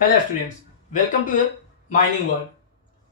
Hello students, welcome to mining world.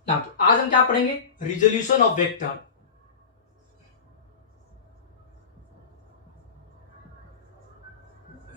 ना तो आज हम क्या पढ़ेंगे? Resolution of vector.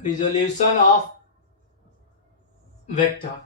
Resolution of vector,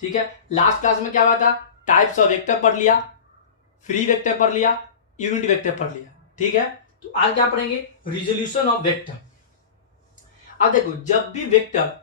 ठीक है। लास्ट क्लास में क्या हुआ था? टाइप्स ऑफ वेक्टर पढ़ लिया, फ्री वेक्टर पढ़ लिया, यूनिट वेक्टर पढ़ लिया, ठीक है। तो आज क्या पढ़ेंगे? Resolution of vector. अब देखो, जब भी वेक्टर,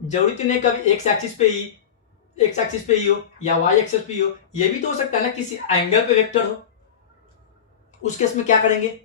जरूरी नहीं कभी एक्स एक्सिस पे ही हो या वाई एक्सिस पे ही हो, ये भी तो हो सकता है ना किसी एंगल पे वेक्टर हो। उस केस में क्या करेंगे?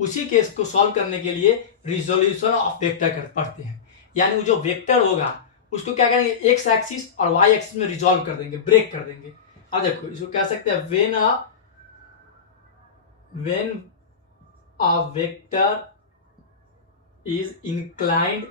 उसी केस को सॉल्व करने के लिए रिजोल्यूशन ऑफ वेक्टर कर पढ़ते हैं। यानी वो जो वेक्टर होगा उसको क्या करेंगे, एक्स एक्सिस और वाई एक्सिस में रिजॉल्व कर देंगे, ब्रेक कर देंगे। अब देखो, इसको कह सकते हैं when a vector is inclined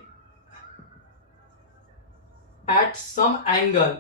at some angle,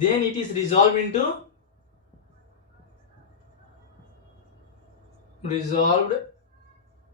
then it is resolved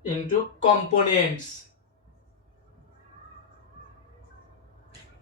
into components,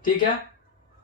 ठीक है।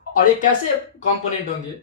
और ये कैसे कंपोनेंट होंगे,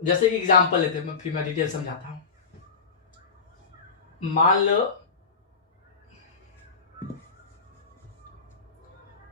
जैसे कि एग्जांपल लेते हैं, फिर मैं डिटेल समझाता हूं। मान लो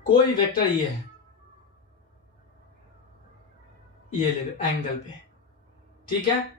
कोई वेक्टर ये है, ये ले लो एंगल पे, ठीक है।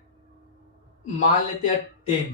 मान लेते हैं 10,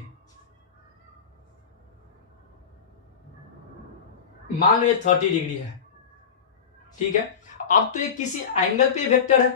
मान लो ये 30 डिग्री है, ठीक है। अब तो ये किसी एंगल पे वेक्टर है,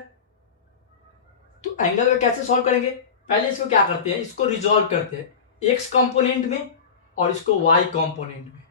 तो एंगल पे कैसे सॉल्व करेंगे? पहले इसको क्या करते हैं, इसको रिजॉल्व करते हैं एक्स कंपोनेंट में और इसको वाई कंपोनेंट में।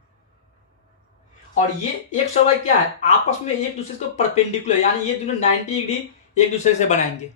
और ये एक्स और वाई क्या है, आपस में एक दूसरे को परपेंडिकुलर, यानी ये दोनों 90 डिग्री एक दूसरे से बनाएंगे।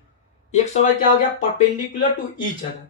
एक्स और वाई क्या हो गया, परपेंडिकुलर टू ईच अदर।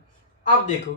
अब देखो,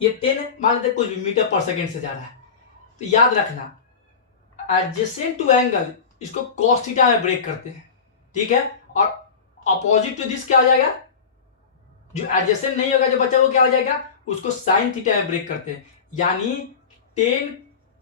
ये 10 मान लेते कुछ भी मीटर पर सेकेंड से जा रहा है, तो याद रखना एडजेसेंट टू एंगल इसको कॉस थीटा में ब्रेक करते हैं, ठीक है। और अपोजिट टू दिस क्या हो जाएगा, जो एडजेसेंट नहीं होगा, जो बचा वो क्या हो जाएगा, उसको साइन थीटा में ब्रेक करते हैं, यानी 10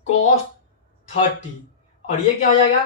cos 30। और ये क्या हो जाएगा,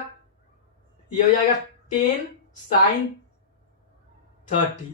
ये हो जाएगा 10 sin 30।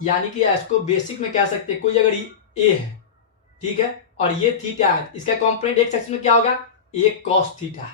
यानी कि इसको बेसिक में कह सकते हैं, कोई अगर ए है, ठीक है, और ये थीटा है, इसका कंपोनेंट एक्स एक्सिस में क्या होगा, ए cos थीटा,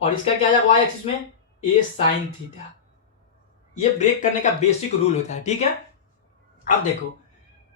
और इसका क्या जाएगा वाई एक्सिस में, ए sin थीटा। ये ब्रेक करने का बेसिक रूल होता है, ठीक है। अब देखो,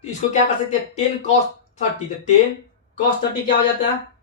इसको क्या कर सकते हैं, 10 cos 30, तो 10 cos 30 क्या हो जाता है,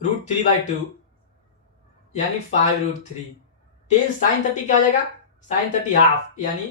√3/2, यानी 5√3। 10 sin 30 क्या हो जाएगा, sin 30 हाफ, यानी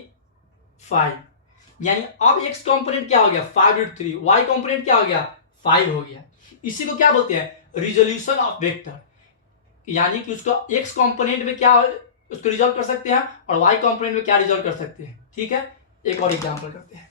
5। यानी अब एक्स कंपोनेंट क्या हो गया, 5√3, वाई कंपोनेंट क्या हो गया, 5 हो गया। इसी को क्या बोलते हैं, रिजोल्यूशन ऑफ वेक्टर। यानी कि उसको एक्स कंपोनेंट में क्या उसको रिजॉल्व कर सकते हैं और वाई कंपोनेंट में क्या रिजॉल्व कर सकते हैं, ठीक है। एक और एग्जांपल करते हैं।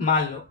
मान लो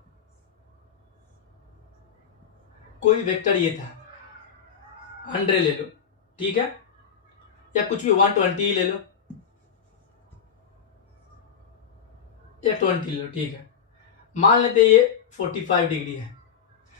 कोई वेक्टर ये था, 100 ले लो, ठीक है, या कुछ भी 120 ले लो या 20 ले लो, ठीक है। मान लेते ये 45 डिग्री है,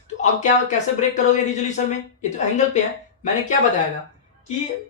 तो अब क्या कैसे ब्रेक करोगे रिजोल्यूशन में, ये तो एंगल पे है। मैंने क्या बताया था कि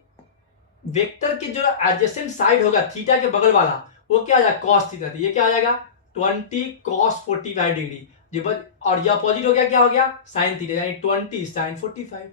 वेक्टर के जो एडजेसेंट साइड होगा थीटा के बगल वाला, वो क्या आ जाएगा, कॉस थीटा। ये क्या आ जाएगा, 20 cos 45 डिग्री। और ये अपोजिट हो गया, क्या हो गया, साइन थीटा, यानी 20 sin 45।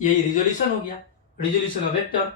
यही रिजोल्यूशन हो गया, रिजोल्यूशन ऑफ वेक्टर,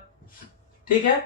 ठीक है।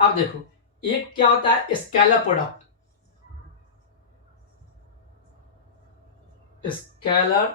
अब देखो, एक क्या होता है, scalar product. Scalar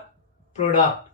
product,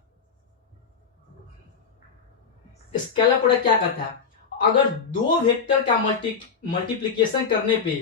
scalar product क्या करता है, अगर दो वेक्टर का मल्टीप्लीकेशन करने पे,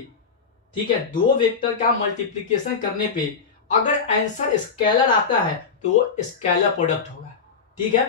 ठीक है, दो वेक्टर का मल्टीप्लीकेशन करने पे अगर आंसर स्केलर आता है तो वो स्केलर प्रोडक्ट होगा, ठीक है।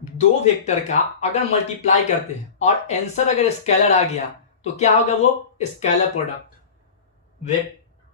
दो वेक्टर का अगर मल्टीप्लाई करते हैं और आंसर अगर स्केलर आ गया तो क्या होगा, वो स्केलर प्रोडक्ट।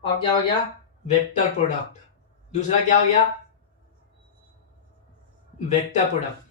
अब क्या हो गया, वेक्टर प्रोडक्ट। दूसरा क्या हो गया, वेक्टर प्रोडक्ट।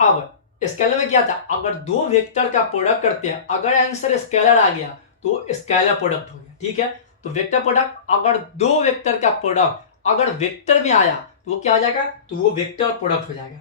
अब स्केलर में क्या था, अगर दो वेक्टर का प्रोडक्ट करते हैं, अगर आंसर स्केलर आ गया तो स्केलर प्रोडक्ट हो गया। ठीक है, तो वेक्टर प्रोडक्ट, अगर दो वेक्टर का प्रोडक्ट अगर वेक्टर में आया तो वो क्या हो जाएगा, तो वो वेक्टर प्रोडक्ट हो जाएगा।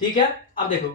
ठीक है, अब देखो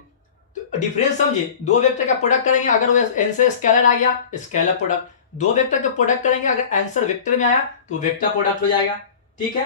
तो डिफरेंस समझिए, दो वेक्टर का प्रोडक्ट करेंगे, अगर वो आंसर स्केलर आ गया स्केलर प्रोडक्ट, दो वेक्टर का प्रोडक्ट करेंगे, अगर आंसर वेक्टर में आया तो वेक्टर प्रोडक्ट हो जाएगा। ठीक है,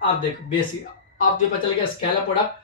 अब देखो बेसिक, आप जो पता चल गया स्केलर प्रोडक्ट,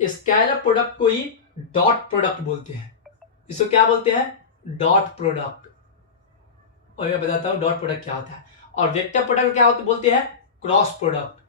स्केलर प्रोडक्ट को ही डॉट प्रोडक्ट बोलते हैं। इसको क्या बोलते हैं, डॉट प्रोडक्ट। और मैं बताता हूं डॉट प्रोडक्ट क्या होता है। और वेक्टर प्रोडक्ट क्या होते बोलते हैं, क्रॉस प्रोडक्ट।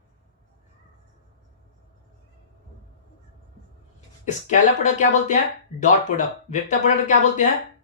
स्केलर प्रोडक्ट क्या बोलते हैं, डॉट प्रोडक्ट। वेक्टर प्रोडक्ट क्या बोलते हैं,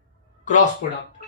क्रॉस प्रोडक्ट।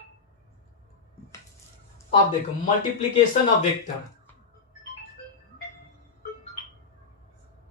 अब देखो multiplication of vector,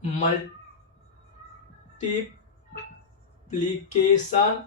multiplication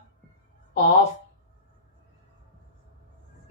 of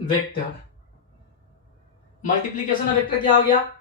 vector, multiplication of vector क्या हो गया,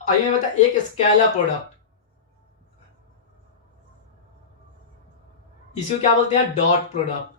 आइए मैं बता, एक स्केलर प्रोडक्ट, इसको क्या बोलते हैं, डॉट प्रोडक्ट।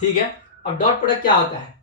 ठीक है, अब डॉट प्रोडक्ट क्या होता है,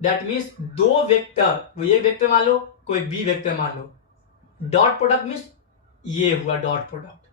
दैट मीन्स दो वेक्टर, वो एक वेक्टर मान लो, कोई बी वेक्टर मान लो, डॉट प्रोडक्ट मीन्स ये हुआ डॉट प्रोडक्ट।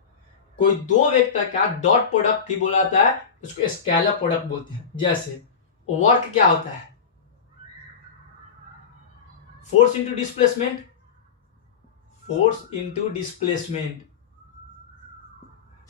कोई दो वेक्टर का डॉट प्रोडक्ट ही बोला जाता है, उसको स्केलर प्रोडक्ट बोलते हैं। जैसे वर्क क्या होता है, force into displacement, force into displacement.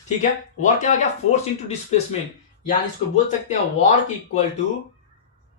ठीक है, वर्क क्या हो गया, फोर्स इंटू डिस्प्लेसमेंट, यानी इसको बोल सकते हैं वर्क इक्वल टू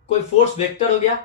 कोई फोर्स वेक्टर हो गया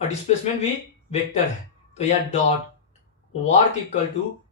और डिस्प्लेसमेंट भी वेक्टर है, तो यह dot work equal to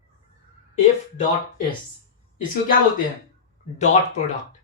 F dot S, इसको क्या बोलते हैं, डॉट प्रोडक्ट।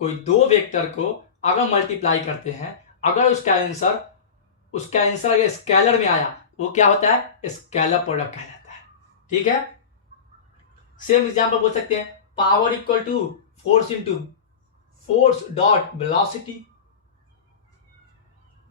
कोई दो वेक्टर को अगर मल्टीप्लाई करते हैं, अगर उसका आंसर अगर स्केलर में आया, वो क्या होता है, स्केलर प्रोडक्ट कहलाता है। ठीक है, सेम एग्जांपल बोल सकते हैं, power equal to force into force dot velocity.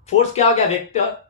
Force क्या हो गया, वेक्टर,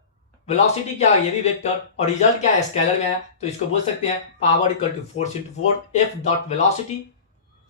वेलोसिटी क्या है, ये भी वेक्टर, और रिजल्ट क्या है, स्केलर में है, तो इसको बोल सकते हैं power equal to force into force F dot velocity,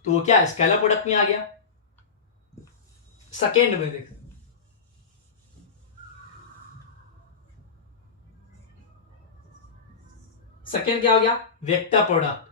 तो वो क्या है, स्केलर प्रोडक्ट में आ गया। सेकेंड में देख, सेकेंड क्या हो गया, वेक्टर प्रोडक्ट।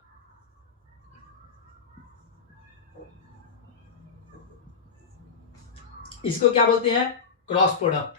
इसको क्या बोलते हैं, क्रॉस प्रोडक्ट,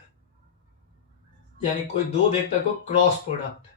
यानी कोई दो वेक्टर को क्रॉस प्रोडक्ट।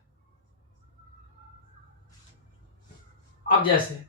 अब जैसे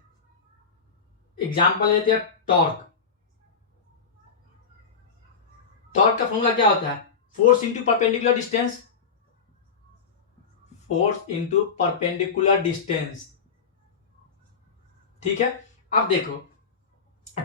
एग्जांपल लेते हैं टॉर्क, टॉर्क का फॉर्मूला क्या होता है, force into perpendicular distance, force into perpendicular distance. ठीक है, अब देखो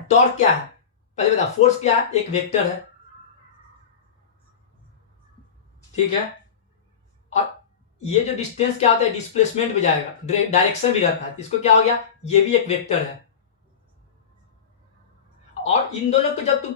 टॉर्क क्या है, पहले बता, फोर्स क्या है, एक वेक्टर है। ठीक है, और ये जो डिस्टेंस क्या होता है, डिस्प्लेसमेंट भी जाएगा, डायरेक्शन भी रहता है, इसको क्या हो गया, ये भी एक वेक्टर है। और इन दोनों को जब तुम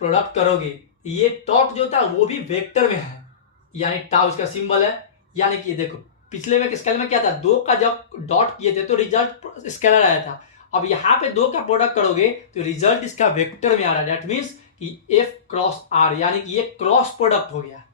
प्रोडक्ट करोगे, ये टॉर्क जो था वो भी वेक्टर में है, यानी टाउ इसका सिंबल है। यानी कि देखो पिछले में स्केलर में क्या था, दो का जब डॉट किए थे तो रिजल्ट स्केलर आया था, अब यहां पे दो का प्रोडक्ट करोगे तो रिजल्ट इसका वेक्टर में आ रहा है। दैट मीन्स कि एफ क्रॉस आर, यानी कि ये क्रॉस प्रोडक्ट हो गया,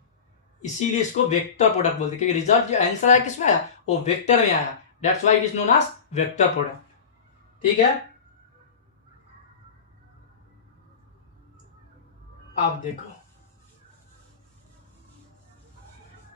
इसीलिए इसको वेक्टर प्रोडक्ट बोलते हैं, क्योंकि रिजल्ट जो आंसर आया किसमें आया, वो वेक्टर में आया। That's why it is known as vector product. ठीक है, अब देखो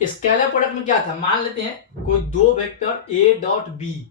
स्केलर प्रोडक्ट में क्या था, मान लेते हैं कोई दो vector A dot B,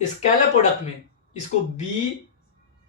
scalar product में इसको B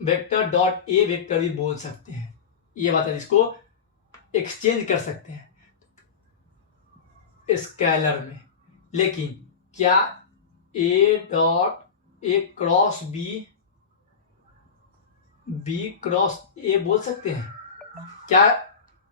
vector dot A vector भी बोल सकते हैं, ये बात है, इसको एक्सचेंज कर सकते हैं स्केलर में। लेकिन क्या A dot A cross B, B cross A बोल सकते हैं क्या,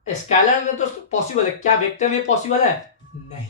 स्केलर में तो पॉसिबल है, क्या वेक्टर में पॉसिबल है, नहीं।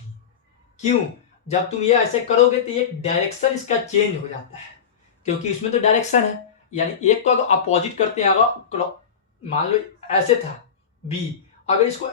क्यों, जब तुम ये ऐसे करोगे तो एक डायरेक्शन इसका चेंज हो जाता है, क्योंकि इसमें तो डायरेक्शन है, यानी एक को अगर अपोजिट करते हैं, अगर मान लो ऐसे था बी, अगर इसको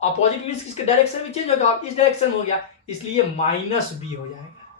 अपोजिट मीन्स इसके डायरेक्शन भी चेंज होगा, अब इस डायरेक्शन में हो गया, इसलिए माइनस बी हो जाएगा,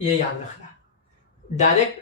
ये याद रखना। डायरेक्ट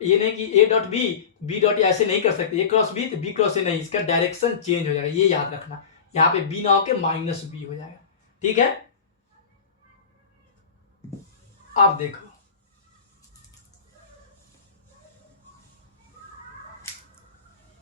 ये नहीं कि ए डॉट बी डॉट ऐसे नहीं कर सकते, ए क्रॉस बी तो बी क्रॉस ए नहीं, इसका डायरेक्शन चेंज हो जाएगा, ये याद रखना। यहाँ पे बी ना होके माइनस बी हो जाएगा। ठीक है, अब देखो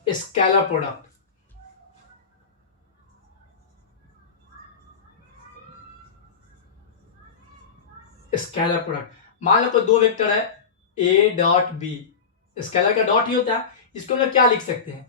स्केलर प्रोडक्ट। स्केलर प्रोडक्ट, मान लो कोई दो वेक्टर है ए डॉट बी, स्केलर का डॉट ही होता है, इसको हम लोग क्या लिख सकते हैं,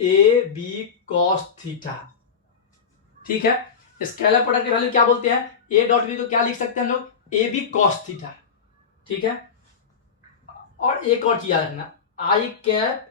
ए बी कॉस थीटा। ठीक है, स्केलर प्रोडक्ट की वैल्यू क्या बोलते हैं, ए डॉट बी को क्या लिख सकते हैं हम लोग, ए बी कॉस थीटा। ठीक है, और एक और चीज याद रखना, i cap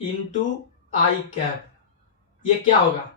into i cap, ये क्या होगा,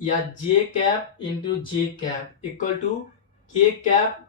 या j cap into j cap equal to k cap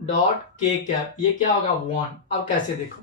dot k cap, ये क्या होगा 1। अब कैसे देखो,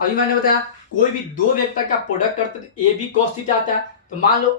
अभी मैंने बताया कोई भी दो वेक्टर का प्रोडक्ट करते तो ए बी कॉस थीटा आता है। तो मान लो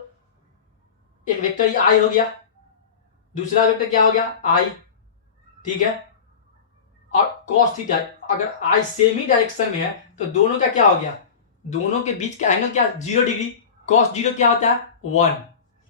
एक वेक्टर ये आई हो गया, दूसरा वेक्टर क्या हो गया आई। ठीक है, और कॉस थीटा, अगर आई सेम ही डायरेक्शन में है तो दोनों का क्या हो गया, दोनों के बीच का एंगल क्या 0 डिग्री, कॉस 0 क्या होता है 1,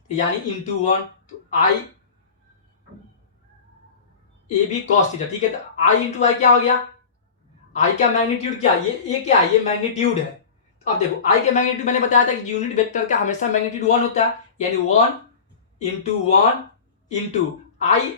यानी इंटू 1, तो आई ए बी कॉस थीटा। ठीक है, तो आई इंटू आई क्या हो गया, आई का मैग्नीट्यूड क्या, ये क्या है, ये मैग्नीट्यूड है। तो अब देखो आई का मैग्नीट्यूड मैंने बताया था कि यूनिट वेक्टर का हमेशा मैग्नीट्यूड 1 होता है, यानी 1 इंटू 1 इंटू आई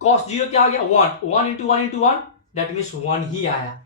कॉस 0 क्या हो गया 1, 1 इंटू 1 इंटू 1, दैट मीन्स 1 ही आया।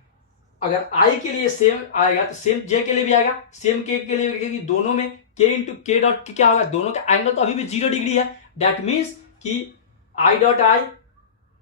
अगर आई के लिए सेम आएगा तो सेम जे के लिए भी आएगा, सेम के लिए, क्योंकि दोनों में के इंटू के डॉट क्या होगा, दोनों का एंगल तो अभी भी 0 डिग्री है, दैट मीन्स कि I dot I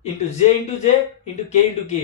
into J into के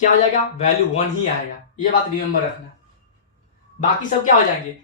क्या हो जाएगा, वैल्यू 1 ही आएगा। ये बात रिमेंबर रखना। बाकी सब क्या हो जाएंगे,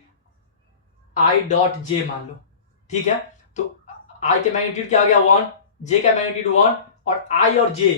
आई डॉट जे मान लो। ठीक है, तो आई का मैग्नीट्यूड क्या हो गया 1, जे का मैग्नीट्यूड 1, और आई और जे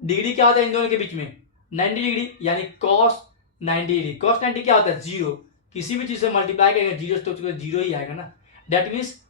डिग्री क्या होता है इन दोनों के बीच में 90 डिग्री, यानी कॉस 90 डिग्री। कॉस 90 क्या होता है 0, किसी भी चीज से मल्टीप्लाई करेंगे 0 तो 0 ही आएगा ना। दैट मीन्स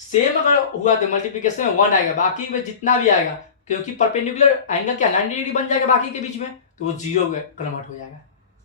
सेम अगर हुआ तो मल्टीप्लीकेशन में 1 आएगा, बाकी में जितना भी आएगा, क्योंकि परपेंडिकुलर एंगल क्या 90 डिग्री बन जाएगा बाकी के बीच में, तो वो 0 में कन्वर्ट हो जाएगा।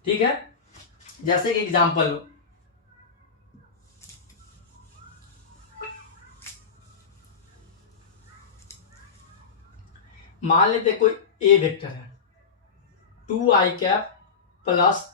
ठीक है, जैसे कि एग्जांपल लो, मान लेते कोई ए वेक्टर है 2 आई कैप प्लस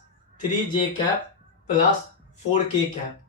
3 जे कैप प्लस 4 के कैप,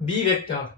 बी वेक्टर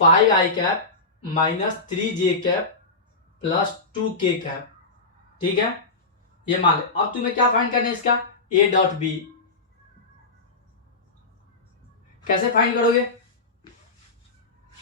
5 आई कैप माइनस 3 जे कैप प्लस 2 के कैप। ठीक है, ये मान ले। अब तुम्हें क्या फाइंड करना है इसका, ए डॉट बी। कैसे फाइंड करोगे,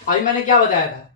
अभी मैंने क्या बताया था,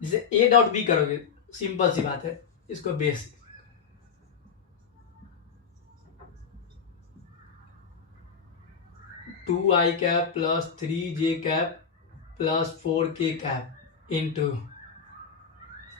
जैसे ए डॉट बी करोगे, सिंपल सी बात है, इसको बेस 2 आई कैप प्लस 3 जे कैप प्लस 4 के कैप इंटू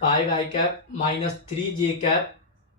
5 आई कैप माइनस 3 जे कैप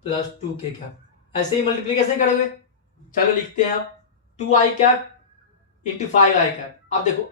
प्लस 2 के कैप, ऐसे ही मल्टीप्लीकेशन करोगे। चलो लिखते हैं अब 2 आई कैप इंटू 5 आई कैप। अब देखो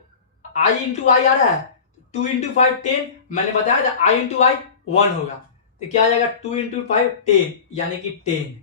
आई इंटू आई आ रहा है, 2 इंटू 5 10, मैंने बताया था आई इंटू आई 1 होगा, तो क्या आ जाएगा 2 इंटू 5 10, यानी कि 10।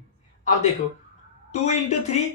अब देखो 2 इंटू 3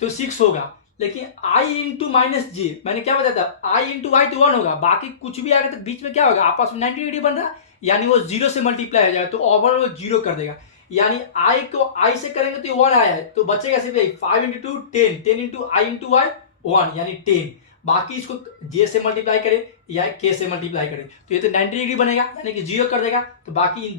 तो 6 होगा, लेकिन आई इंटू माइनस जे, मैंने क्या बताया था आई इंटू आई तो 1 होगा, बाकी कुछ भी आएगा तो बीच में क्या होगा, आपस में 90 डिग्री बन रहा है, यानी वो 0 से मल्टीप्लाई हो जाएगा, तो ओवरऑल वो 0 कर देगा। यानी आई को आई से करेंगे तो 1 आया है, तो बचेगा सिर्फ 5 इंटू 2 10, 10 इंटू आई 1, यानी 10। बाकी इसको जे से मल्टीप्लाई करे या के से मल्टीप्लाई करे तो ये तो 90 डिग्री बनेगा, यानी कि 0 कर देगा, तो बाकी इन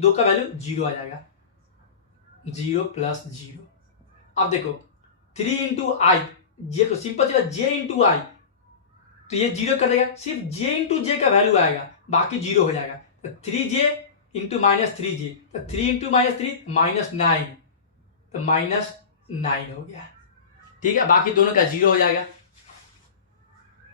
दो का वैल्यू 0 आ जाएगा, 0 प्लस 0। अब देखो 3 इंटू आई, जे तो सिंपल चला जे इंटू आई, तो ये 0 कर देगा, सिर्फ जे इंटू जे का वैल्यू आएगा, बाकी 0 हो जाएगा। तो 3 जे इंटू माइनस 3 जे, तो 3 इंटू माइनस 3 माइनस 9, तो माइनस 9 हो गया। ठीक है, बाकी दोनों का 0 हो जाएगा।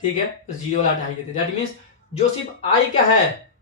ठीक है, तो 0 वाला हटा देते, दैट मीन्स जो सिर्फ आई का है,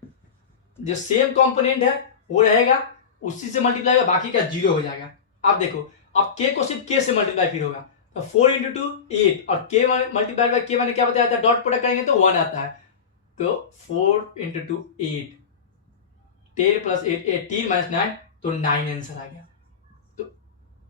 जो सेम कंपोनेंट है वो रहेगा, उसी से मल्टीप्लाई होगा, बाकी का 0 हो जाएगा। अब देखो अब के को सिर्फ के से मल्टीप्लाई फिर होगा, तो 4 इंटू 2 8, और के मल्टीप्लाई बाय के मैंने क्या बताया था, डॉट प्रोडक्ट करेंगे तो 1 आता है, तो 4 इंटू 2 8, 10 प्लस 8 18 माइनस 9, तो 9 आंसर आ गया। तो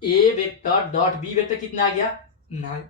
ए वेक्टर डॉट बी वेक्टर कितना आ गया 9।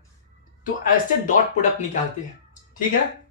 तो ऐसे डॉट प्रोडक्ट निकालते हैं, ठीक है।